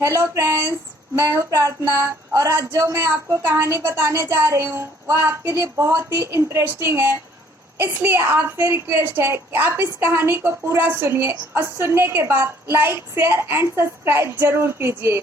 Hello friends, मैं हूँ प्रार्थना। और आज जो मैं आपको कहानी बताने जा रही हूँ वह आपके लिए बहुत ही इंटरेस्टिंग है। इसलिए आपसे रिक्वेस्ट है कि आप इस कहानी को पूरा सुनिए और सुनने के बाद लाइक शेयर एंड सब्सक्राइब जरूर कीजिए।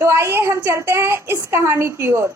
तो आइए हम चलते हैं इस कहानी की ओर।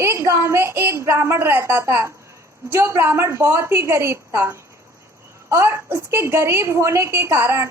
एक गांव में एक ब्राह्मण रहता था। जो ब्राह्मण बहुत ही गरीब था और उसके गरीब होने के कारण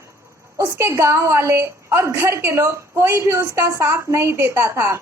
उसके गांव वाले और घर के लोग कोई भी उसका साथ नहीं देता था।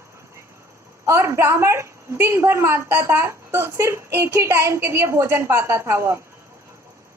और ब्राह्मण दिन भर मांगता था तो सिर्फ एक ही टाइम के लिए भोजन पाता था।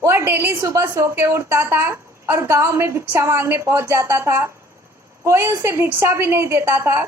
वह डेली सुबह सो के उठता था और गांव में भिक्षा मांगने पहुंच जाता था। कोई उसे भिक्षा भी नहीं देता था।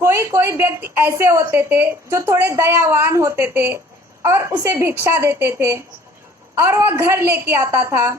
कोई कोई व्यक्ति ऐसे होते थे जो थोड़े दयावान होते थे और उसे भिक्षा देते थे और वह घर लेके आता था।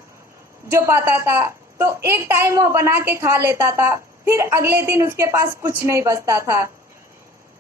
जो पाता था तो एक टाइम वो बना के खा लेता था। फिर अगले दिन उसके पास कुछ नहीं बचता था।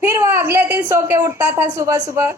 फिर वह अगले दिन सो के उठता था सुबह सुबह।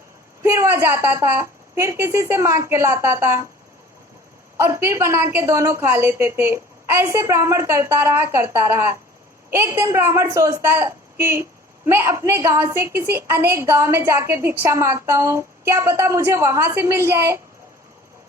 फिर वह जाता था, फिर किसी से मांग के लाता था और फिर बना के दोनों खा लेते थे। ऐसे ब्राह्मण करता रहा। एक दिन ब्राह्मण सोचता कि मैं अपने गांव से किसी अनेक गांव में जाके भिक्षा मांगता हूँ, क्या पता मुझे वहां से मिल जाए।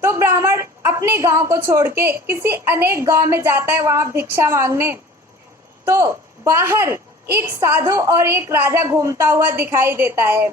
तो ब्राह्मण अपने गांव को छोड़ के किसी अनेक गांव में जाता है वहां भिक्षा मांगने। तो बाहर एक साधु और एक राजा घूमता हुआ दिखाई देता है।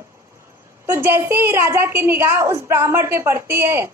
तो जैसे ही राजा की निगाह उस ब्राह्मण पे पड़ती है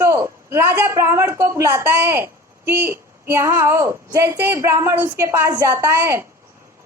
तो राजा ब्राह्मण को बुलाता है कि यहाँ आओ। जैसे ही ब्राह्मण उसके पास जाता है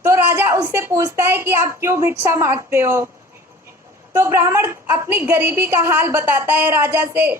तो राजा उससे पूछता है कि आप क्यों भिक्षा मांगते हो। तो ब्राह्मण अपनी गरीबी का हाल बताता है राजा से।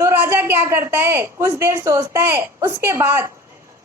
तो राजा क्या करता है, कुछ देर सोचता है, उसके बाद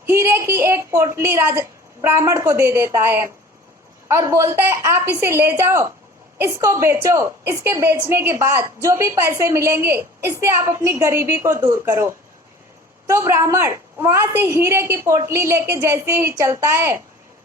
हीरे की एक पोटली राजा ब्राह्मण को दे देता है और बोलता है आप इसे ले जाओ, इसको बेचो। इसके बेचने के बाद जो भी पैसे मिलेंगे इससे आप अपनी गरीबी को दूर करो। तो ब्राह्मण वहां से हीरे की पोटली लेके जैसे ही चलता है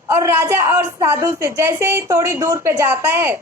और राजा और साधु से जैसे ही थोड़ी दूर पे जाता है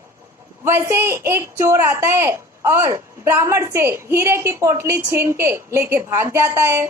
वैसे ही एक चोर आता है और ब्राह्मण से हीरे की पोटली छीन के लेके भाग जाता है।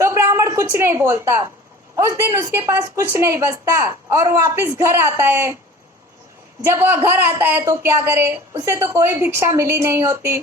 तो ब्राह्मण कुछ नहीं बोलता। उस दिन उसके पास कुछ नहीं बचता और वापस घर आता है। जब वह घर आता है तो क्या करे, उसे तो कोई भिक्षा मिली नहीं होती।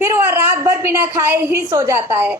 फिर वह रात भर बिना खाए ही सो जाता है।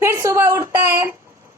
फिर सुबह उठता है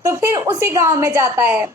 तो फिर उसी गांव में जाता है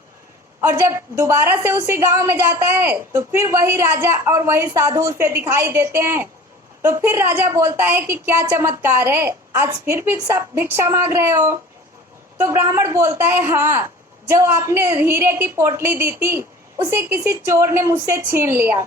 और जब दोबारा से उसी गांव में जाता है तो फिर वही राजा और वही साधु उसे दिखाई देते हैं। तो फिर राजा बोलता है कि क्या चमत्कार है, आज फिर भिक्षा भिक्षा मांग रहे हो। तो ब्राह्मण बोलता है हाँ, जो आपने हीरे की पोटली दी थी उसे किसी चोर ने मुझसे छीन लिया,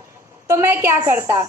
तो मैं क्या करता।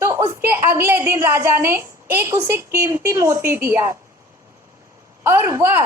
तो उसके अगले दिन राजा ने एक उसे कीमती मोती दिया और वह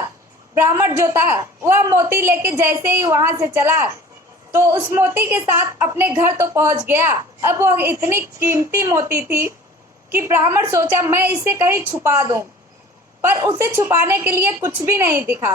ब्राह्मण जो था वह मोती लेके जैसे ही वहां से चला तो उस मोती के साथ अपने घर तो पहुंच गया। अब वह इतनी कीमती मोती थी कि ब्राह्मण सोचा मैं इसे कहीं छुपा दूं, पर उसे छुपाने के लिए कुछ भी नहीं दिखा।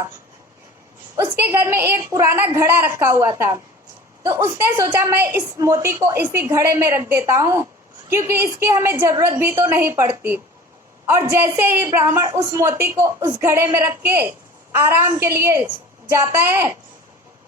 उसके घर में एक पुराना घड़ा रखा हुआ था। तो उसने सोचा मैं इस मोती को इसी घड़े में रख देता हूँ क्योंकि इसकी हमें जरूरत भी तो नहीं पड़ती। और जैसे ही ब्राह्मण उस मोती को उस घड़े में रख के आराम के लिए जाता है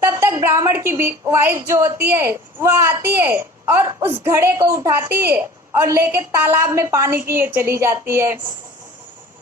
तब तक ब्राह्मण की वाइफ जो होती है वह आती है और उस घड़े को उठाती है और लेके तालाब में पानी के लिए चली जाती है।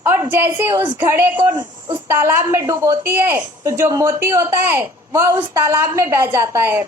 और जैसे उस घड़े को उस तालाब में डुबोती है तो जो मोती होता है वह उस तालाब में बह जाता है।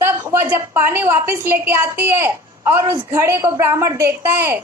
तब वह जब पानी वापस लेके आती है और उस घड़े को ब्राह्मण देखता है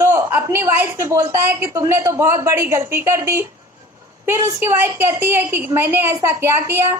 तो अपनी वाइफ से बोलता है कि तुमने तो बहुत बड़ी गलती कर दी। फिर उसकी वाइफ कहती है कि मैंने ऐसा क्या किया।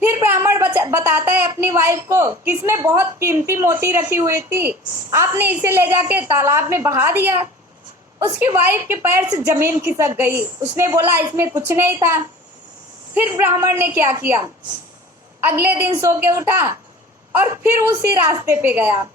फिर ब्राह्मण बताता है अपनी वाइफ को कि इसमें बहुत कीमती मोती रखी हुई थी, आपने इसे ले जाके तालाब में बहा दिया। उसकी वाइफ के पैर से जमीन खिसक गई। उसने बोला इसमें कुछ नहीं था। फिर ब्राह्मण ने क्या किया, अगले दिन सो के उठा और फिर उसी रास्ते पे गया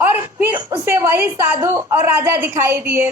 और फिर उसे वही साधु और राजा दिखाई दिए।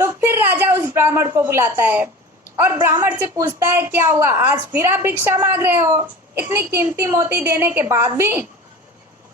तो फिर राजा उस ब्राह्मण को बुलाता है और ब्राह्मण से पूछता है क्या हुआ, आज फिर आप भिक्षा मांग रहे हो इतनी कीमती मोती देने के बाद भी।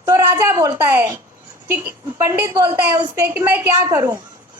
तो राजा बोलता है कि पंडित बोलता है उससे कि मैं क्या करूं,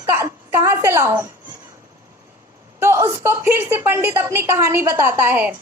कहां से लाऊं। तो उसको फिर से पंडित अपनी कहानी बताता है।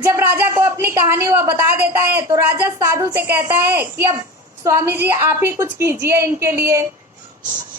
जब राजा को अपनी कहानी वह बता देता है तो राजा साधु से कहता है कि अब स्वामी जी आप ही कुछ कीजिए इनके लिए।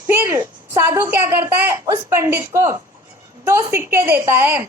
फिर साधु क्या करता है, उस पंडित को 2 सिक्के देता है,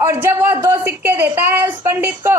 और जब वह 2 सिक्के देता है उस पंडित को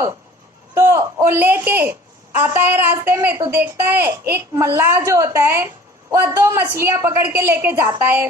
तो वो लेके आता है रास्ते में, तो देखता है एक मल्लाह जो होता है वह 2 मछलियां पकड़ के लेके जाता है।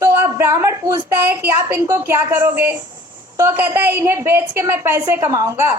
तो वह ब्राह्मण पूछता है कि आप इनको क्या करोगे, तो कहता है इन्हें बेच के मैं पैसे कमाऊंगा।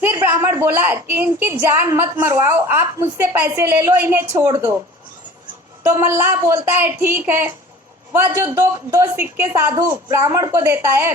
फिर ब्राह्मण बोला कि इनकी जान मत मरवाओ, आप मुझसे पैसे ले लो, इन्हें छोड़ दो। तो मल्लाह बोलता है ठीक है। वह जो दो सिक्के साधु ब्राह्मण को देता है,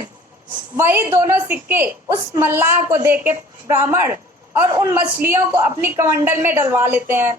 वही दोनों सिक्के उस मल्लाह को दे के ब्राह्मण और उन मछलियों को अपनी कमंडल में डलवा लेते हैं।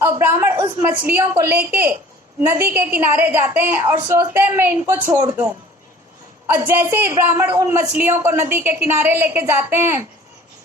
और ब्राह्मण उस मछलियों को लेके नदी के किनारे जाते हैं और सोचते हैं मैं इनको छोड़ दूं। और जैसे ही ब्राह्मण उन मछलियों को नदी के किनारे लेके जाते हैं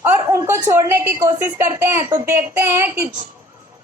और उनको छोड़ने की कोशिश करते हैं, तो देखते हैं कि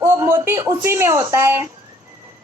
वो मोती उसी में होता है।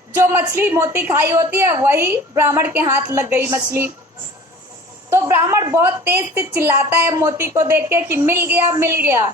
जो मछली मोती खाई होती है वही ब्राह्मण के हाथ लग गई मछली। तो ब्राह्मण बहुत तेज से चिल्लाता है मोती को देख के कि मिल गया मिल गया।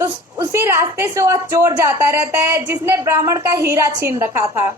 तो उसी रास्ते से वह चोर जाता रहता है जिसने ब्राह्मण का हीरा छीन रखा था।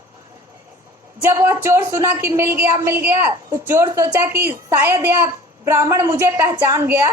जब वह चोर सुना कि मिल गया तो चोर सोचा कि शायद यह ब्राह्मण मुझे पहचान गया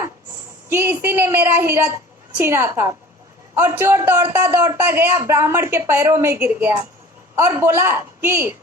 कि इसी ने मेरा हीरा छीना था। और चोर दौड़ता दौड़ता गया, ब्राह्मण के पैरों में गिर गया और बोला कि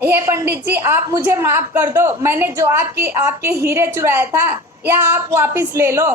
हे पंडित जी आप मुझे माफ कर दो, मैंने जो आपके हीरे चुराया था या आप वापस ले लो,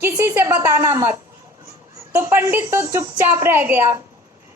किसी से बताना मत। तो पंडित तो चुपचाप रह गया।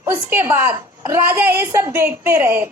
उसके बाद राजा ये सब देखते रहे।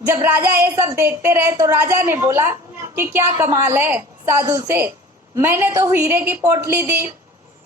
जब राजा ये सब देखते रहे तो राजा ने बोला कि क्या कमाल है साधु से, मैंने तो हीरे की पोटली दी,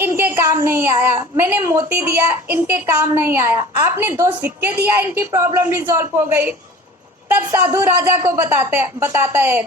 इनके काम नहीं आया, मैंने मोती दिया, इनके काम नहीं आया, आपने 2 सिक्के दिया, इनकी प्रॉब्लम रिजॉल्व हो गई। तब साधु राजा को बताता है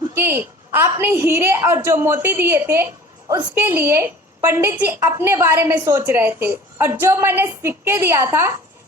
कि आपने हीरे और जो मोती दिए थे उसके लिए पंडित जी अपने बारे में सोच रहे थे, और जो मैंने सिक्के दिया था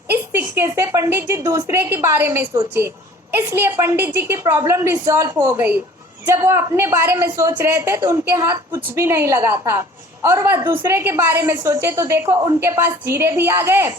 इस सिक्के से पंडित जी दूसरे के बारे में सोचे, इसलिए पंडित जी की प्रॉब्लम रिजॉल्व हो गई। जब वो अपने बारे में सोच रहे थे तो उनके हाथ कुछ भी नहीं लगा था, और वह दूसरे के बारे में सोचे तो देखो उनके पास हीरे भी आ गए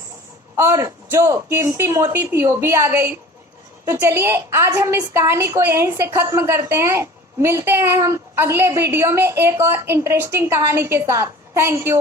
और जो कीमती मोती थी वो भी आ गई। तो चलिए आज हम इस कहानी को यहीं से खत्म करते हैं। मिलते हैं हम अगले वीडियो में एक और इंटरेस्टिंग कहानी के साथ। Thank you.